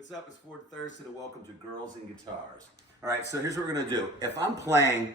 What's up? It's Ford-Thurston and welcome to Girls and Guitars. All right, so here's what we're gonna do. If I'm playing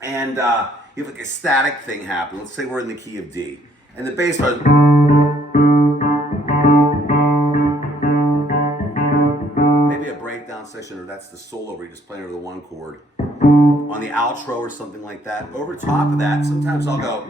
and you have like a static thing happen, let's say we're in the key of D, and the bass player, maybe a breakdown section, or that's the solo where you're just playing over the one chord. On the outro or something like that. Over top of that, sometimes I'll go.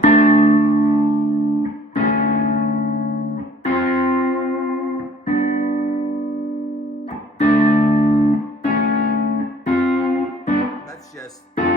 That's just very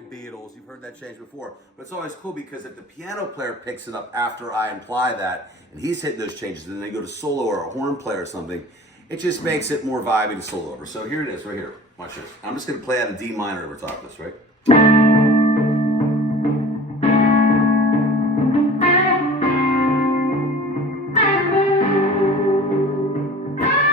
Beatles. You've heard that change before. But it's always cool because if the piano player picks it up after I imply that, and he's hitting those changes, and then they go to solo or a horn player or something, it just makes it more vibey to solo over. So here it is, right here. Watch this. I'm just going to play out a D minor over top of this, right?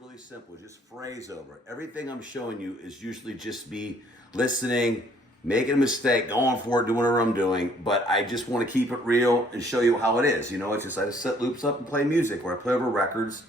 Really simple, just phrase over it. Everything I'm showing you is usually just me listening, making a mistake, going for it, doing whatever I'm doing, but I just want to keep it real and show you how it is. You know, it's just, I just set loops up and play music, or I play over records.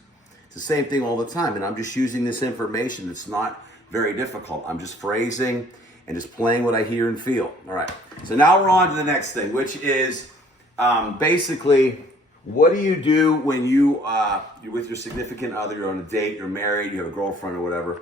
It's the same thing all the time, and I'm just using this information. It's not very difficult. I'm just phrasing and just playing what I hear and feel. All right, so now we're on to the next thing, which is basically, what do you do when you're with your significant other, you're on a date, you're married, you have a girlfriend or whatever,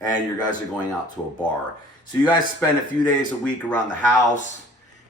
and you guys are going out to a bar. So you guys spend a few days a week around the house,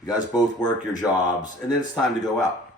you guys both work your jobs, and then it's time to go out.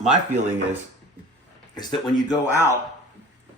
My feeling is that when you go out,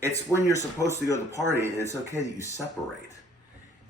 it's when you're supposed to go to the party, and it's okay that you separate.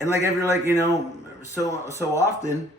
And like, if you're like, you know, so often,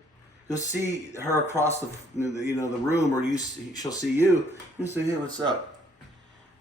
you'll see her across the room, or she'll see you. You'll say, "Hey, what's up?"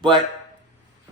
But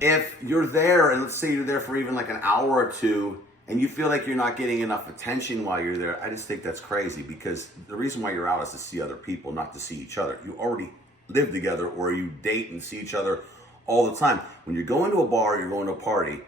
if you're there, and let's say you're there for even like an hour or two, and you feel like you're not getting enough attention while you're there, I just think that's crazy, because the reason why you're out is to see other people, not to see each other. You already live together, or you date and see each other all the time. When you're going to a bar, you're going to a party.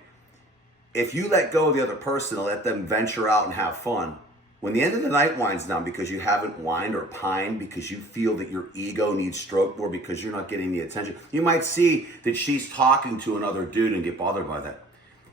If you let go of the other person and let them venture out and have fun, when the end of the night winds down because you haven't whined or pined, because you feel that your ego needs stroked more because you're not getting the attention, you might see that she's talking to another dude and get bothered by that.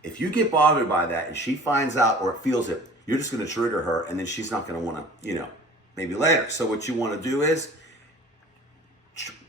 If you get bothered by that and she finds out or feels it, you're just going to trigger her, and then she's not going to want to, maybe later. So what you want to do is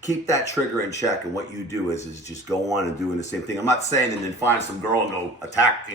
keep that trigger in check, and what you do is just go on and doing the same thing. I'm not saying and then find some girl and go attack,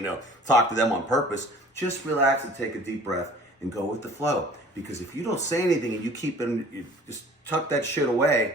talk to them on purpose. Just relax and take a deep breath and go with the flow. Because if you don't say anything and you just tuck that shit away,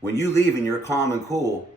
when you leave and you're calm and cool,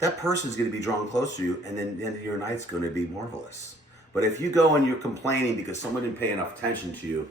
that person's going to be drawn close to you, and then the end of your night's going to be marvelous. But if you go and you're complaining because someone didn't pay enough attention to you,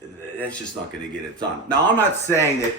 that's just not going to get it done. Now, I'm not saying that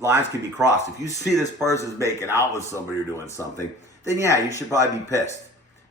lines can be crossed. If you see this person's making out with somebody or doing something, then yeah, you should probably be pissed.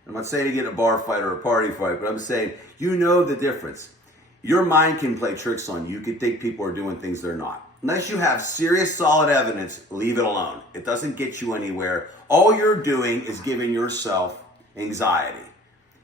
I'm not saying you get in a bar fight or a party fight, but I'm saying you know the difference. Your mind can play tricks on you. You can think people are doing things they're not. Unless you have serious, solid evidence, leave it alone. It doesn't get you anywhere. All you're doing is giving yourself anxiety.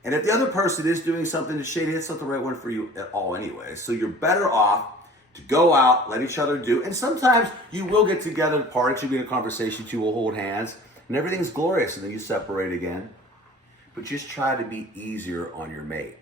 And if the other person is doing something that's shady, it's not the right one for you at all anyway. So you're better off to go out, let each other do. And sometimes you will get together at parties, you'll be in a conversation, you will hold hands, and everything's glorious, and then you separate again. But just try to be easier on your mate.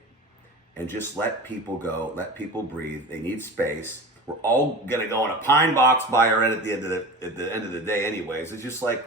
And just let people go, let people breathe. They need space. We're all gonna go in a pine box by our end at the end of the day anyways. It's just like,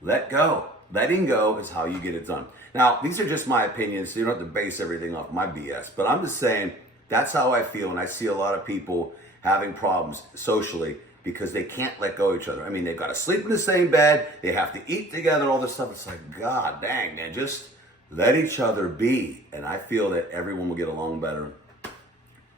let go. letting go is how you get it done. Now, these are just my opinions, so you don't have to base everything off my BS, but I'm just saying that's how I feel, and I see a lot of people having problems socially because they can't let go of each other. I mean, they've got to sleep in the same bed, they have to eat together, all this stuff. It's like, God dang, man, just let each other be. And I feel that everyone will get along better.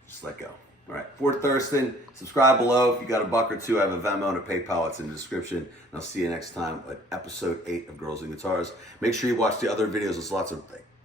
Just let go. All right, Ford Thurston, subscribe below. If you got a buck or two, I have a Venmo and a PayPal. It's in the description. And I'll see you next time at episode 8 of Girls and Guitars. Make sure you watch the other videos. There's lots of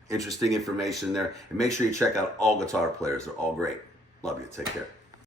interesting information in there. And make sure you check out all guitar players. They're all great. Love you. Take care.